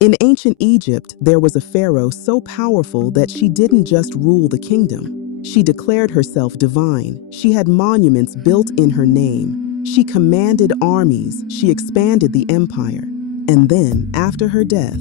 In ancient Egypt, there was a pharaoh so powerful that she didn't just rule the kingdom. She declared herself divine. She had monuments built in her name. She commanded armies. She expanded the empire. And then, after her death,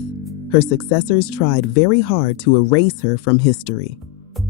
her successors tried very hard to erase her from history.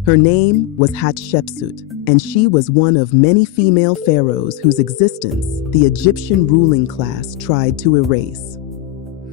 Her name was Hatshepsut, and she was one of many female pharaohs whose existence the Egyptian ruling class tried to erase.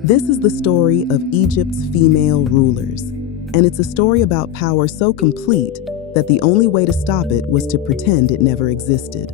This is the story of Egypt's female rulers, and it's a story about power so complete that the only way to stop it was to pretend it never existed.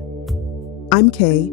I'm Kay,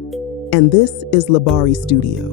and this is Labari Studio,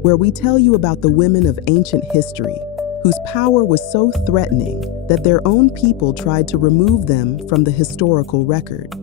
where we tell you about the women of ancient history whose power was so threatening that their own people tried to remove them from the historical record.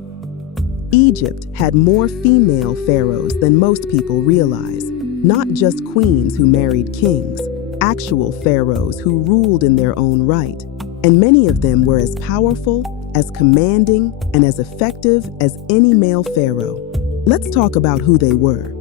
Egypt had more female pharaohs than most people realize, not just queens who married kings, actual pharaohs who ruled in their own right, and many of them were as powerful, as commanding, and as effective as any male pharaoh. Let's talk about who they were.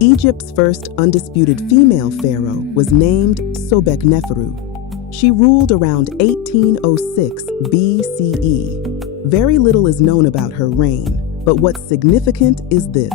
Egypt's first undisputed female pharaoh was named Sobekneferu. She ruled around 1806 BCE. Very little is known about her reign, but what's significant is this.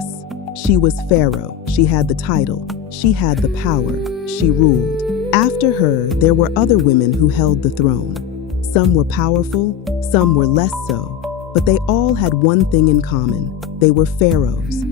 She was pharaoh, she had the title, she had the power, she ruled. After her, there were other women who held the throne. Some were powerful, some were less so, but they all had one thing in common. They were pharaohs.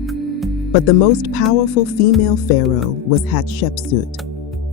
But the most powerful female pharaoh was Hatshepsut.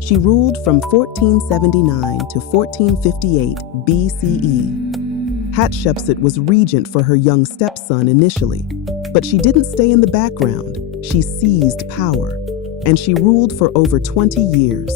She ruled from 1479 to 1458 BCE. Hatshepsut was regent for her young stepson initially, but she didn't stay in the background. She seized power, and she ruled for over 20 years.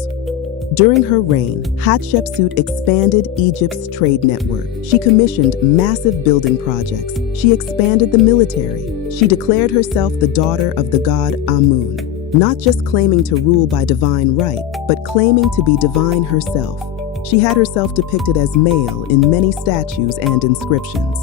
During her reign, Hatshepsut expanded Egypt's trade network. She commissioned massive building projects. She expanded the military. She declared herself the daughter of the god Amun, not just claiming to rule by divine right, but claiming to be divine herself. She had herself depicted as male in many statues and inscriptions,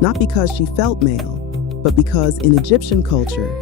not because she felt male, but because in Egyptian culture,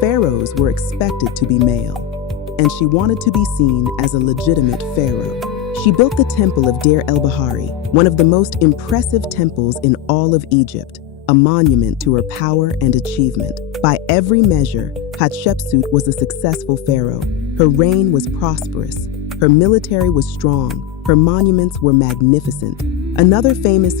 pharaohs were expected to be male, and she wanted to be seen as a legitimate pharaoh. She built the Temple of Deir el-Bahari, one of the most impressive temples in all of Egypt, a monument to her power and achievement. By every measure, Hatshepsut was a successful pharaoh. Her reign was prosperous. Her military was strong. Her monuments were magnificent. Another famous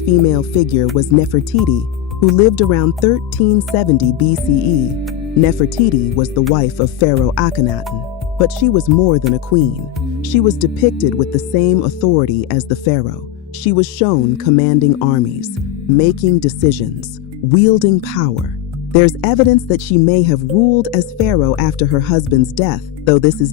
female figure was Nefertiti, who lived around 1370 BCE. Nefertiti was the wife of Pharaoh Akhenaten, but she was more than a queen. She was depicted with the same authority as the pharaoh. She was shown commanding armies, making decisions, wielding power. There's evidence that she may have ruled as pharaoh after her husband's death, though this is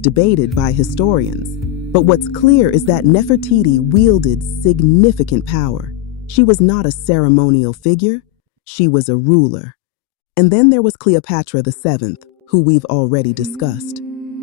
debated by historians. But what's clear is that Nefertiti wielded significant power. She was not a ceremonial figure, she was a ruler. And then there was Cleopatra VII, who we've already discussed.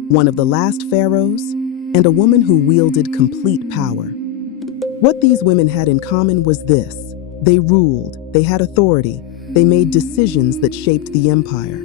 One of the last pharaohs, and a woman who wielded complete power. What these women had in common was this. They ruled, they had authority, they made decisions that shaped the empire.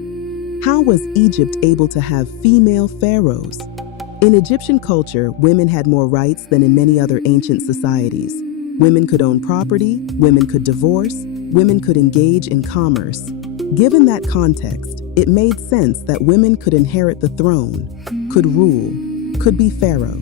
How was Egypt able to have female pharaohs? In Egyptian culture, women had more rights than in many other ancient societies. Women could own property, women could divorce, women could engage in commerce. Given that context, it made sense that women could inherit the throne, could rule, could be pharaoh.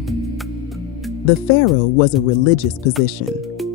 The pharaoh was a religious position,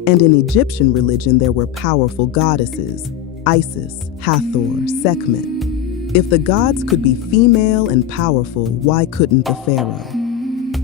and in Egyptian religion there were powerful goddesses, Isis, Hathor, Sekhmet. If the gods could be female and powerful, why couldn't the pharaoh?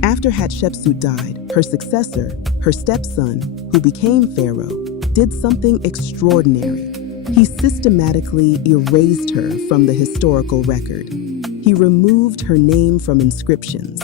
After Hatshepsut died, her successor, her stepson, who became pharaoh, did something extraordinary. He systematically erased her from the historical record. He removed her name from inscriptions.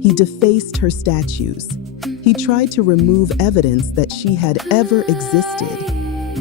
He defaced her statues. He tried to remove evidence that she had ever existed.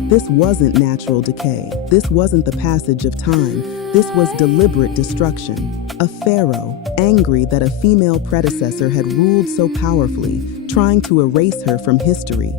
This wasn't natural decay. This wasn't the passage of time. This was deliberate destruction. A pharaoh, angry that a female predecessor had ruled so powerfully, trying to erase her from history.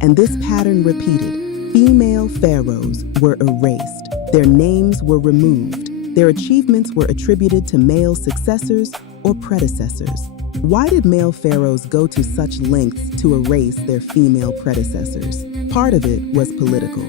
And this pattern repeated. Female pharaohs were erased. Their names were removed. Their achievements were attributed to male successors or predecessors. Why did male pharaohs go to such lengths to erase their female predecessors? Part of it was political.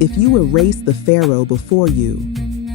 If you erase the pharaoh before you,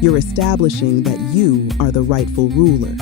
you're establishing that you are the rightful ruler.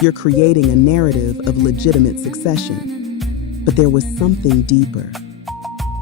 You're creating a narrative of legitimate succession. But there was something deeper.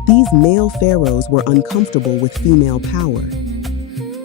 These male pharaohs were uncomfortable with female power.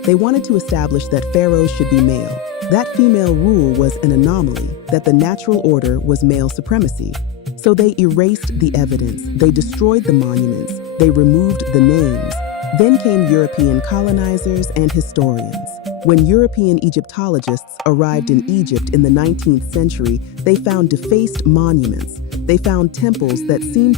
They wanted to establish that pharaohs should be male. That female rule was an anomaly, that the natural order was male supremacy. So they erased the evidence, they destroyed the monuments, they removed the names. Then came European colonizers and historians. When European Egyptologists arrived in Egypt in the 19th century, they found defaced monuments. They found temples that seemed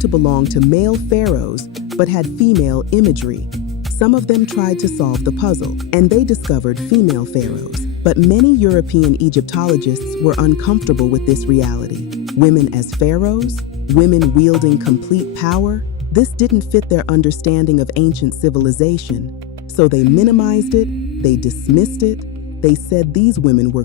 to belong to male pharaohs but had female imagery. Some of them tried to solve the puzzle, and they discovered female pharaohs. But many European Egyptologists were uncomfortable with this reality. Women as pharaohs? Women wielding complete power? This didn't fit their understanding of ancient civilization. So they minimized it, they dismissed it. They said these women were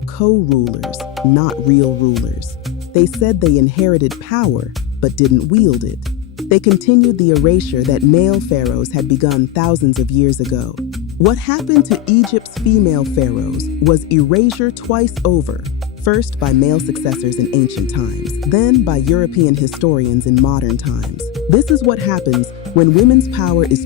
co-rulers, not real rulers. They said they inherited power, but didn't wield it. They continued the erasure that male pharaohs had begun thousands of years ago. What happened to Egypt's female pharaohs was erasure twice over, first by male successors in ancient times, then by European historians in modern times. This is what happens when women's power is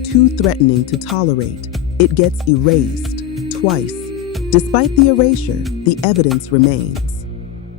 too threatening to tolerate. It gets erased twice. Despite the erasure, the evidence remains.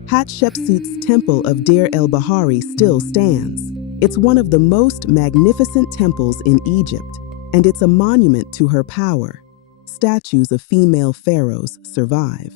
Hatshepsut's temple of Deir el-Bahari still stands. It's one of the most magnificent temples in Egypt, and it's a monument to her power. Statues of female pharaohs survive.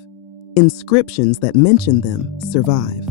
Inscriptions that mention them survive.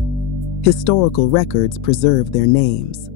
Historical records preserve their names.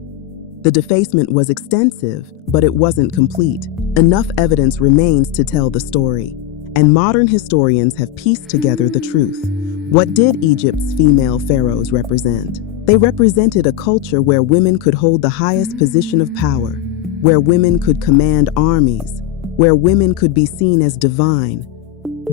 The defacement was extensive, but it wasn't complete. Enough evidence remains to tell the story, and modern historians have pieced together the truth. What did Egypt's female pharaohs represent? They represented a culture where women could hold the highest position of power, where women could command armies, where women could be seen as divine.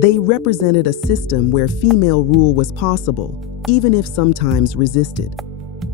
They represented a system where female rule was possible, even if sometimes resisted.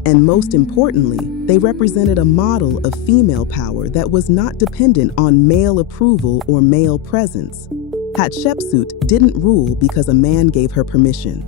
And most importantly, they represented a model of female power that was not dependent on male approval or male presence. Hatshepsut didn't rule because a man gave her permission.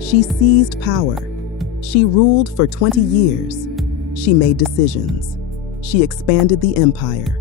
She seized power. She ruled for 20 years. She made decisions. She expanded the empire.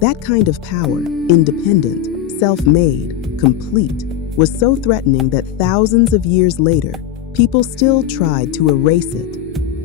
That kind of power, independent, self-made, complete, was so threatening that thousands of years later, people still tried to erase it.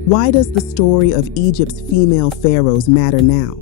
Why does the story of Egypt's female pharaohs matter now?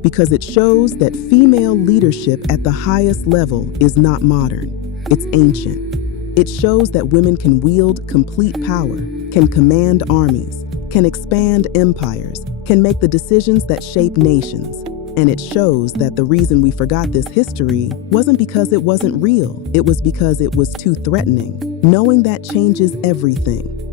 Because it shows that female leadership at the highest level is not modern, it's ancient. It shows that women can wield complete power, can command armies, can expand empires, can make the decisions that shape nations. And it shows that the reason we forgot this history wasn't because it wasn't real, it was because it was too threatening. Knowing that changes everything.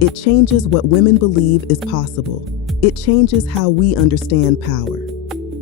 It changes what women believe is possible. It changes how we understand power.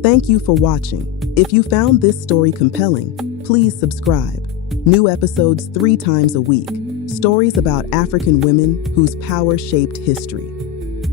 Thank you for watching. If you found this story compelling, please subscribe. New episodes 3 times a week. Stories about African women whose power shaped history.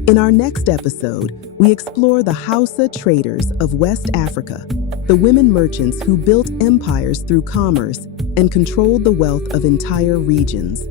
In our next episode, we explore the Hausa traders of West Africa, the women merchants who built empires through commerce and controlled the wealth of entire regions.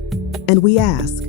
And we ask,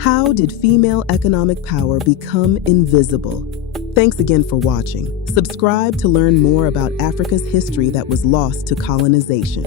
how did female economic power become invisible? Thanks again for watching. Subscribe to learn more about Africa's history that was lost to colonization.